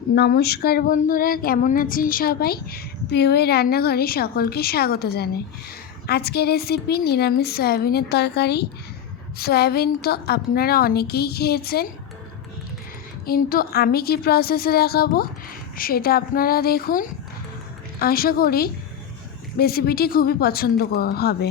নমস্কার বন্ধুরা, কেমন আছেন সবাই? প্রিয় রান্নাঘরে সকলকে স্বাগত জানাই। আজকের রেসিপি নিরামিষ সয়াবিনের তরকারি। সয়াবিন তো আপনারা অনেকেই খেয়েছেন, কিন্তু আমি কি প্রসেসে দেখাবো সেটা আপনারা দেখুন। আশা করি রেসিপিটি খুবই পছন্দ হবে।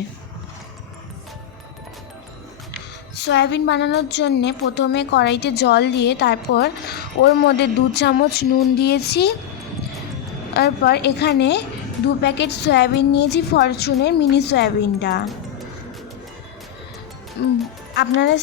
সয়াবিন বানানোর জন্যে প্রথমে কড়াইতে জল দিয়ে তারপর ওর মধ্যে 2 চামচ নুন দিয়েছি। তারপর এখানে 2 প্যাকেট সয়াবিন নিয়েছি, ফরচুনের মিনি সয়াবিনটা। আপনারা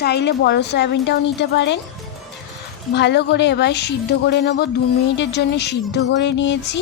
চাইলে বড় সয়াবিনটাও নিতে পারেন। ভালো করে এবার সিদ্ধ করে নেব। 2 মিনিটের জন্য সিদ্ধ করে নিয়েছি।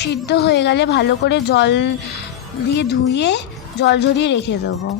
সিদ্ধ হয়ে গেলে ভালো করে জল দিয়ে ধুয়ে জল ঝরিয়ে রেখে দেবো।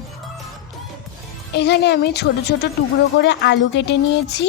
এখানে আমি ছোট ছোট টুকরো করে আলু কেটে নিয়েছি,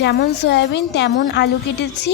যেমন সয়াবিন তেমন আলু কেটেছি।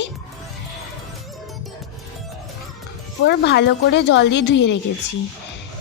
ওর ভালো করে জল দিয়ে ধুয়ে রেখেছি।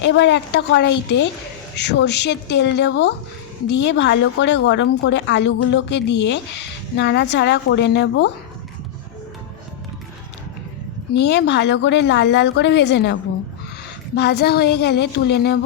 এবার একটা কড়াইতে সর্ষের তেল দেব, দিয়ে ভালো করে গরম করে আলুগুলোকে দিয়ে নাড়াচাড়া করে নেব। নিয়ে ভালো করে লাল লাল করে ভেজে নেব। ভাজা হয়ে গেলে তুলে নেব।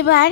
এবার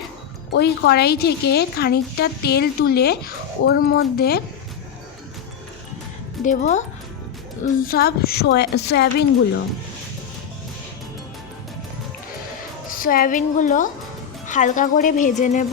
ওই কড়াই থেকে খানিকটা তেল তুলে ওর মধ্যে দেব সব সয়াবিনগুলো হালকা করে ভেজে নেব।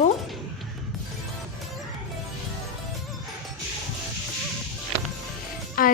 আর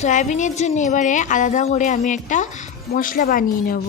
সয়াবিনের জন্য এবারে আলাদা করে আমি একটা মশলা বানিয়ে নেব।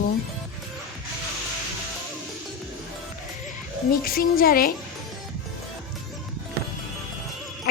মিক্সিং জারে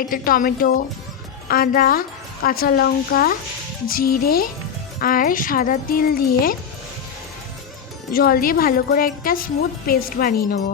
একটা টমেটো, আদা, কাঁচা লঙ্কা, জিরে আর সাদা তিল দিয়ে জল দিয়ে ভালো করে একটা স্মুথ পেস্ট বানিয়ে নেব।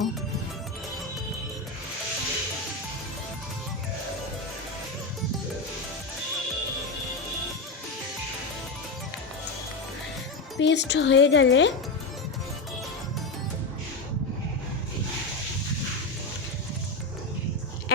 পেস্ট হয়ে গেলে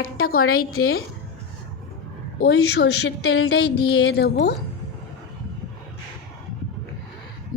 একটা কড়াইতে ওই সর্ষের তেলটাই দিয়ে দেব।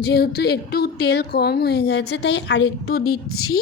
যেহেতু একটু তেল কম হয়ে গেছে তাই আরেকটু দিচ্ছি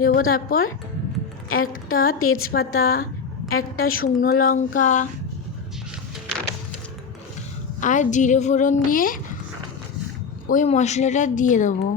দেব। তারপর একটা তেজপাতা, একটা শুকনো লঙ্কা আর জিরে ফোড়ন দিয়ে ওই মশলাটা দিয়ে দেবো।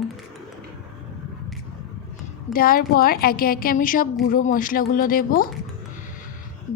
দেওয়ার পর একে একে আমি সব গুঁড়ো মশলাগুলো দেব।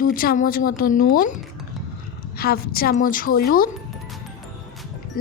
2 চামচ মতো নুন, 1/2 চামচ হলুদ,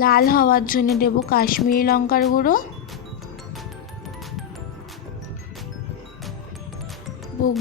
লাল হওয়ার জন্য দেব কাশ্মীরি লঙ্কার গুঁড়ো,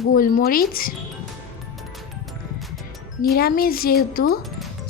গোলমরিচ। নিরামিষ যেহেতু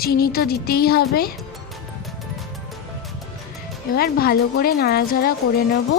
চিনি তো দিতেই হবে। এবার ভালো করে নাড়াচাড়া করে নেব।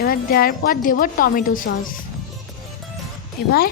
এবার দেওয়ার পর দেব টমেটো সস। এবার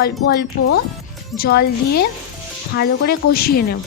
অল্প অল্প জল দিয়ে ভালো করে কষিয়ে নেব।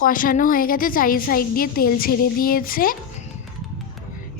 কষানো হয়ে গেছে, চারি সাইড দিয়ে তেল ছেড়ে দিয়েছে।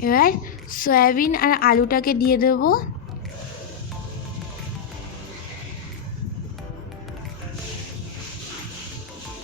এবার সয়াবিন আর আলুটাকে দিয়ে দেব।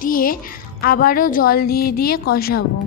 দিয়ে আবারও জল দিয়ে দিয়ে কষাবো।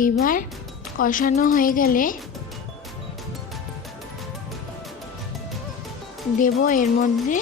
এইবার কষানো হয়ে গেলে দেব এর মধ্যে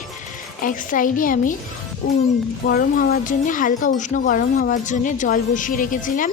এক সাইডে আমি গরম হওয়ার জন্য, হালকা উষ্ণ গরম হওয়ার জন্য জল বসিয়ে রেখেছিলাম,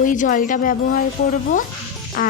ওই জলটা ব্যবহার করব।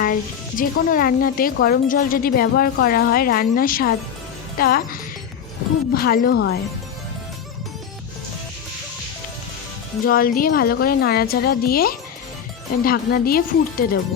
আর যে কোনো রান্নাতে গরম জল যদি ব্যবহার করা হয় রান্নার স্বাদটা খুব ভালো হয়। জল দিয়ে ভালো করে নাড়াচাড়া দিয়ে ঢাকনা দিয়ে ফুটতে দেব।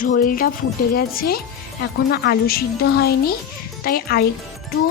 ঝোলটা ফুটে গেছে, এখনও আলু সিদ্ধ হয়নি, তাই আরেকটু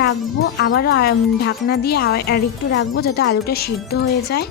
রাখবো, আবারও ঢাকনা দিয়ে আরেকটু রাখবো যাতে আলুটা সিদ্ধ হয়ে যায়।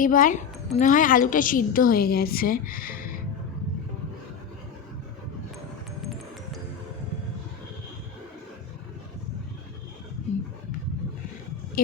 এইবার মনে হয় আলুটা সিদ্ধ হয়ে গেছে।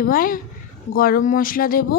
এবার গরম মশলা দেব,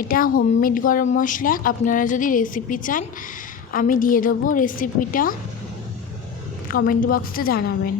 এটা হোমমেড গরম মশলা। আপনারা যদি রেসিপি চান আমি দিয়ে দেবো, রেসিপিটা কমেন্ট বক্সে জানাবেন।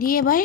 দিয়ে এবার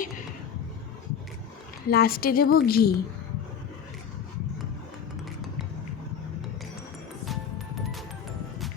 লাস্টে দেব ঘি।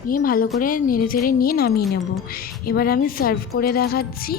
নিয়ে ভালো করে নেড়েচেড়ে নিয়ে নামিয়ে নেব। এবার আমি সার্ভ করে দেখাচ্ছি।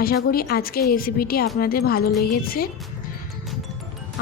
আশা করি আজকের রেসিপিটি আপনাদের ভালো লেগেছে।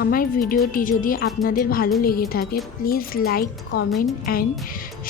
আমার ভিডিওটি যদি আপনাদের ভালো লেগে থাকে please like, comment and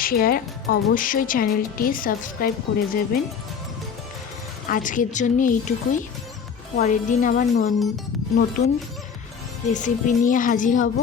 share. অবশ্যই চ্যানেলটি সাবস্ক্রাইব করে দেবেন। আজকের জন্য এইটুকুই। পরের দিন আবার নতুন রেসিপি নিয়ে হাজির হব।